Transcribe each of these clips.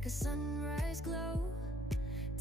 like a sunrise glow.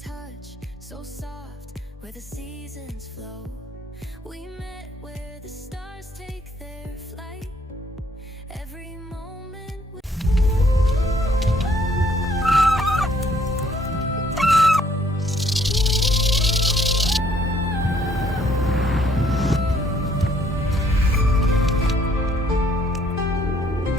Touch so soft where the seasons flow. We met where the stars take their flight. Every moment we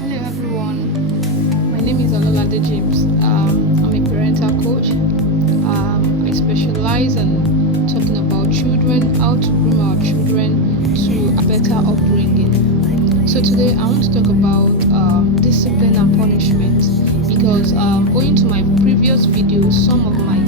Hello everyone, my name is Ololade James. I'm a parental coach. I specialize in talking about children, how to groom our children to a better upbringing. So today I want to talk about discipline and punishment because owing to my previous videos, some of my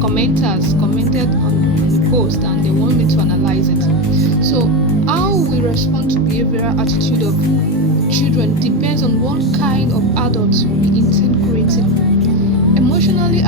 commenters commented on the post and they want me to analyze it. So how we respond to behavioral attitude of children depends on what kind of adults we intend creating. Emotionally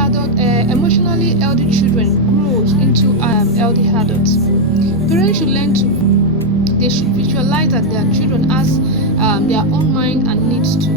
healthy children grows into healthy adults. Parents should learn to they should visualize that their children has their own mind and needs to.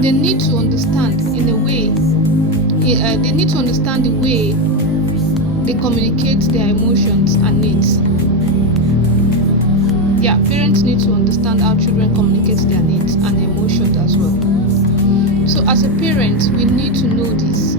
They need to understand in a way. They need to understand the way they communicate their emotions and needs. Yeah, parents need to understand how children communicate their needs and emotions as well. So as a parent, we need to know this.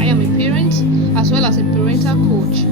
I am a parent as well as a parental coach,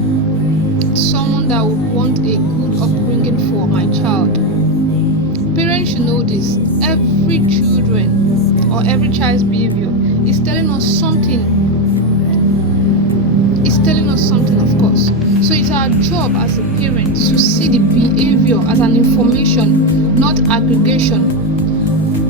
someone that would want a good upbringing for my child. Parents should know this. Every children or every child's behavior is telling us something. It's telling us something, of course. So it's our job as a parent to see the behavior as an information, not aggregation.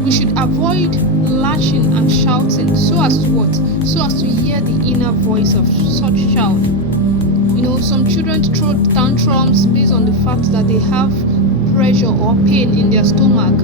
We should avoid lashing and shouting so as to what? So as to hear the inner voice of such child. You know, some children throw tantrums based on the fact that they have pressure or pain in their stomach,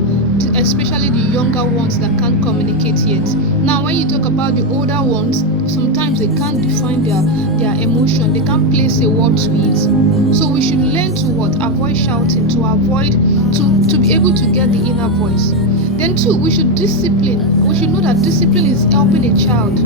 especially the younger ones that can't communicate yet. Now when you talk about the older ones, sometimes they can't define their emotion, they can't place a word to it. So we should learn to what? Avoid shouting, to be able to get the inner voice. Then two, we should discipline. We should know that discipline is helping a child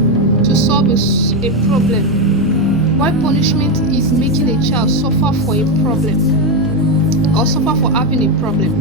to solve a problem, while punishment is making a child suffer for a problem or suffer for having a problem.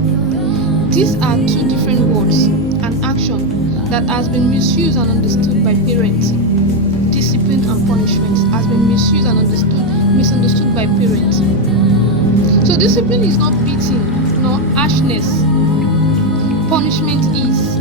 These are two different words and action that has been misused and understood by parents. Discipline and punishment has been misused and misunderstood by parents. So discipline is not beating nor harshness. Punishment is.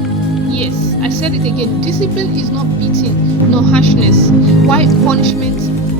Yes, I said it again. Discipline is not beating nor harshness. Why punishment?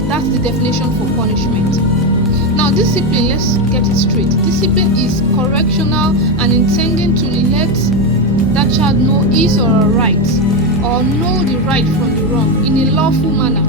That's the definition for punishment. Now discipline, let's get it straight. Discipline is correctional and intending to let that child know his or her right, or know the right from the wrong in a lawful manner.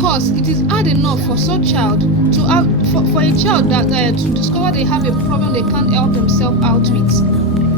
Cause it is hard enough for such child to have for a child that to discover they have a problem they can't help themselves out with.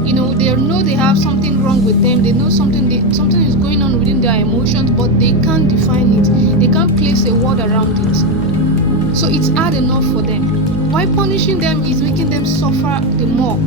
You know, they know they have something wrong with them. They know something is going on within their emotions, but they can't define it. They can't place a word around it. So it's hard enough for them. Why punishing them is making them suffer the more.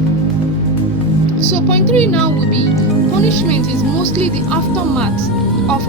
So point 3 now will be punishment is mostly the aftermath of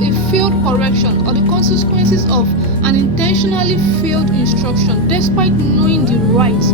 a failed correction or the consequences of an intentionally failed instruction, despite knowing the right.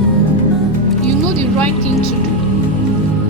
You know the right thing to do.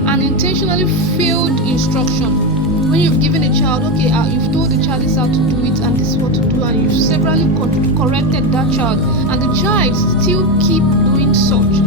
An intentionally failed instruction. When you've given a child, okay, you've told the child this how to do it and this is what to do, and you've severally corrected that child, and the child still keep doing such,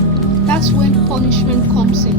that's when punishment comes in.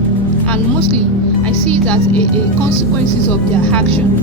And mostly, I see it as a consequences of their action.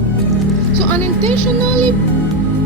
So an intentionally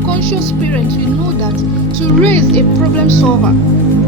conscious parent will know that to raise a problem solver,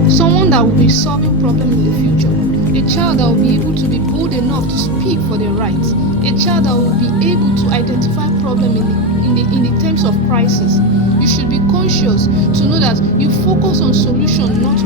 someone that will be solving problems in the future, a child that will be able to be bold enough to speak for their rights, a child that will be able to identify problem in the terms of crisis. You should be conscious to know that you focus on solution, not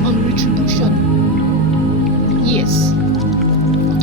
on retribution. Yes.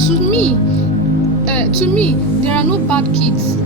To me, there are no bad kids.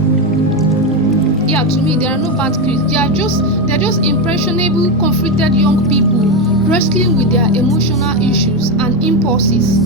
Yeah, to me, there are no bad kids. They are just impressionable, conflicted young people wrestling with their emotional issues and impulses,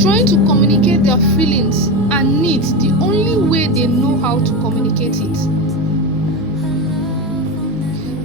trying to communicate their feelings and needs the only way they know how to communicate it.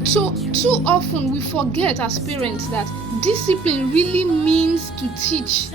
So too often we forget as parents that discipline really means to teach.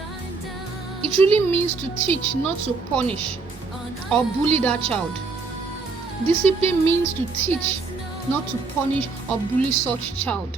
It really means to teach, not to punish or bully that child. Discipline means to teach, not to punish or bully such child.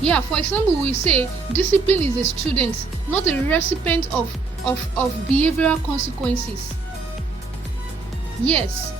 Yeah, for example, we say discipline is a student, not a recipient of behavioral consequences. Yes.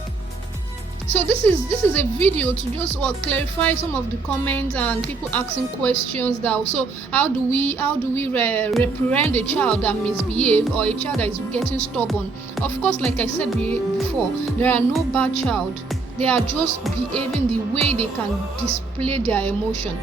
So this is a video to just clarify some of the comments and people asking questions that also how do we reprehend a child that misbehave or a child that is getting stubborn. Of course, like I said before, there are no bad child. They are just behaving the way they can display their emotion.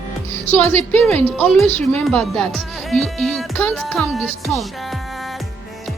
So as a parent, always remember that you can't calm the storm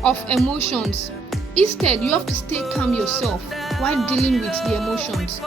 of emotions. Instead, you have to stay calm yourself while dealing with the emotions.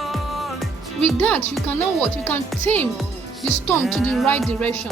With that, you can know what? You can tame the storm to the right direction,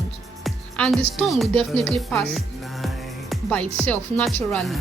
and the storm will definitely pass by itself naturally.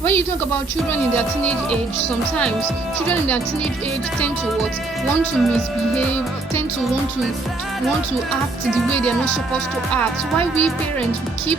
When you talk about children in their teenage age, sometimes children in their teenage age tend to want to misbehave, tend to want to act the way they're not supposed to act. Why we parents keep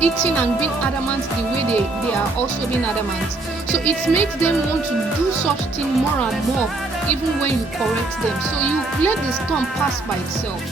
eating and being adamant the way they are also being adamant. So it makes them want to do such thing more and more, even when you correct them. So you let the storm pass by itself.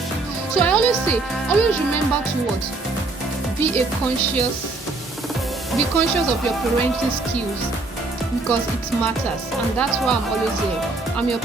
So I always say, always remember to be conscious of your parenting skills, because it matters, and that's why I'm always there. I'm your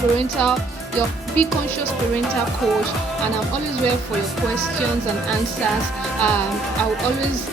Be Conscious parental coach, and I'm always there for your questions and answers. I will always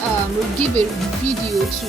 give a video to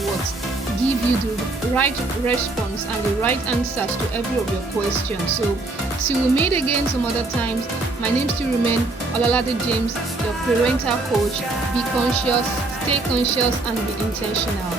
give you the right response and the right answers to every of your questions. So till we meet again some other times, my name still remains Olalade James, your parental coach. Be conscious, stay conscious, and be intentional.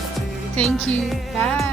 Thank you. Bye.